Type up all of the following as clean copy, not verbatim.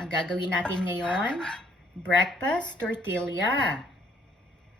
Ang gagawin natin ngayon, breakfast tortilla.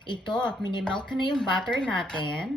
Ito, minimelt ko na yung butter natin.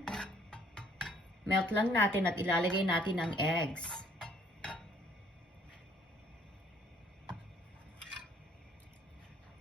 Melt lang natin at ilalagay natin ang eggs.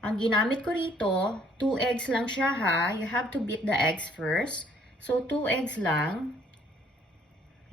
Ang ginamit ko rito, 2 eggs lang siya ha. You have to beat the eggs first. So, 2 eggs lang.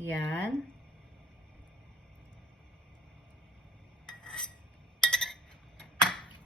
Yan.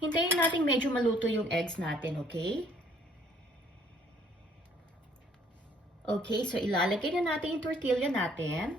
Hintayin natin medyo maluto yung eggs natin, okay? Okay, so ilalagay na natin yung tortilla natin.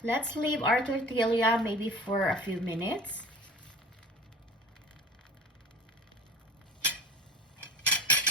Let's leave our tortilla maybe for a few minutes.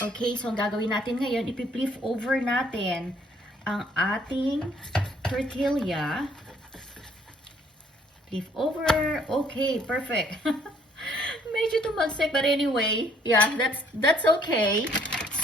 Okay, so ang gagawin natin ngayon, ipi-flip over natin ang ating tortilla. Flip over. Okay, perfect. Medyo tumagsik, but anyway, yeah, that's okay.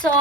So,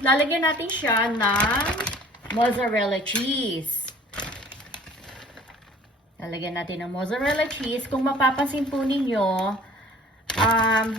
lalagyan natin siya ng mozzarella cheese. Lalagyan natin ng mozzarella cheese. Kung mapapansin po ninyo,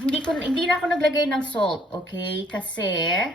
hindi na ako naglagay ng salt, okay? Kasi,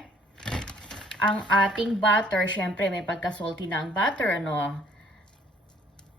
ang ating butter, syempre may pagka-salty na ang butter, ano?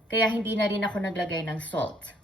Kaya hindi na rin ako naglagay ng salt.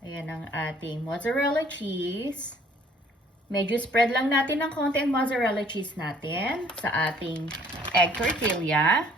Ayan ang ating mozzarella cheese. Medyo spread lang natin ng konti ang mozzarella cheese natin sa ating egg tortilla.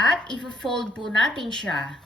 At i-fold po natin siya.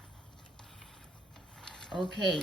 Okay.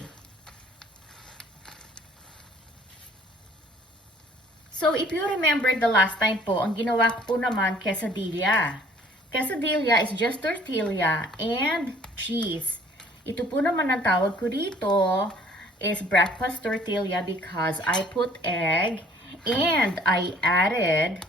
So, if you remember the last time po, ang ginawa ko po naman, quesadilla. Quesadilla is just tortilla and cheese. Ito po naman ang tawag ko dito is breakfast tortilla because I put egg and I added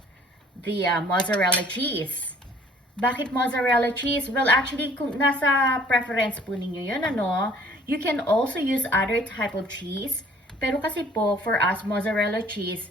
the mozzarella cheese. Bakit mozzarella cheese? Well, actually, kung nasa preference po ninyo yun, ano, you can also use other type of cheese. Pero kasi po, for us, mozzarella cheese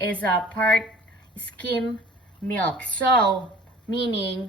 is a part skim milk. So, meaning,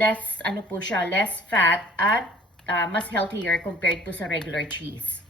less, ano po siya, less fat at mas healthier compared to sa regular cheese.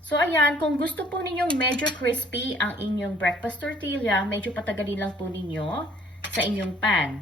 So, ayan, kung gusto po ninyong medyo crispy ang inyong breakfast tortilla, medyo patagalin lang po ninyo sa inyong pan.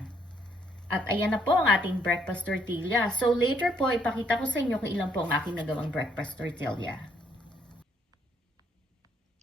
At ayan na po ang ating breakfast tortilla. So, later po, ipakita ko sa inyo kung ilan po ang aking nagawang breakfast tortilla.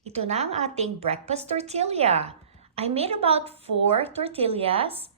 Ito na ang ating breakfast tortilla. I made about 4 tortillas.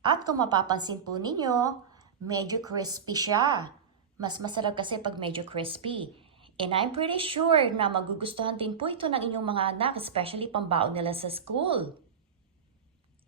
At kung mapapansin po ninyo, medyo crispy siya. Mas masarap kasi pag medyo crispy. And I'm pretty sure na magugustuhan din po ito ng inyong mga anak, especially pambaon nila sa school.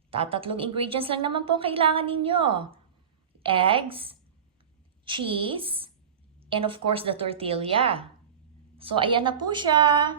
Tatlong ingredients lang naman po ang kailangan ninyo. Eggs, cheese, and of course the tortilla. So ayan na po siya.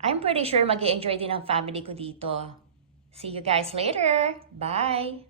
I'm pretty sure mag-i-enjoy din ang family ko dito. See you guys later. Bye!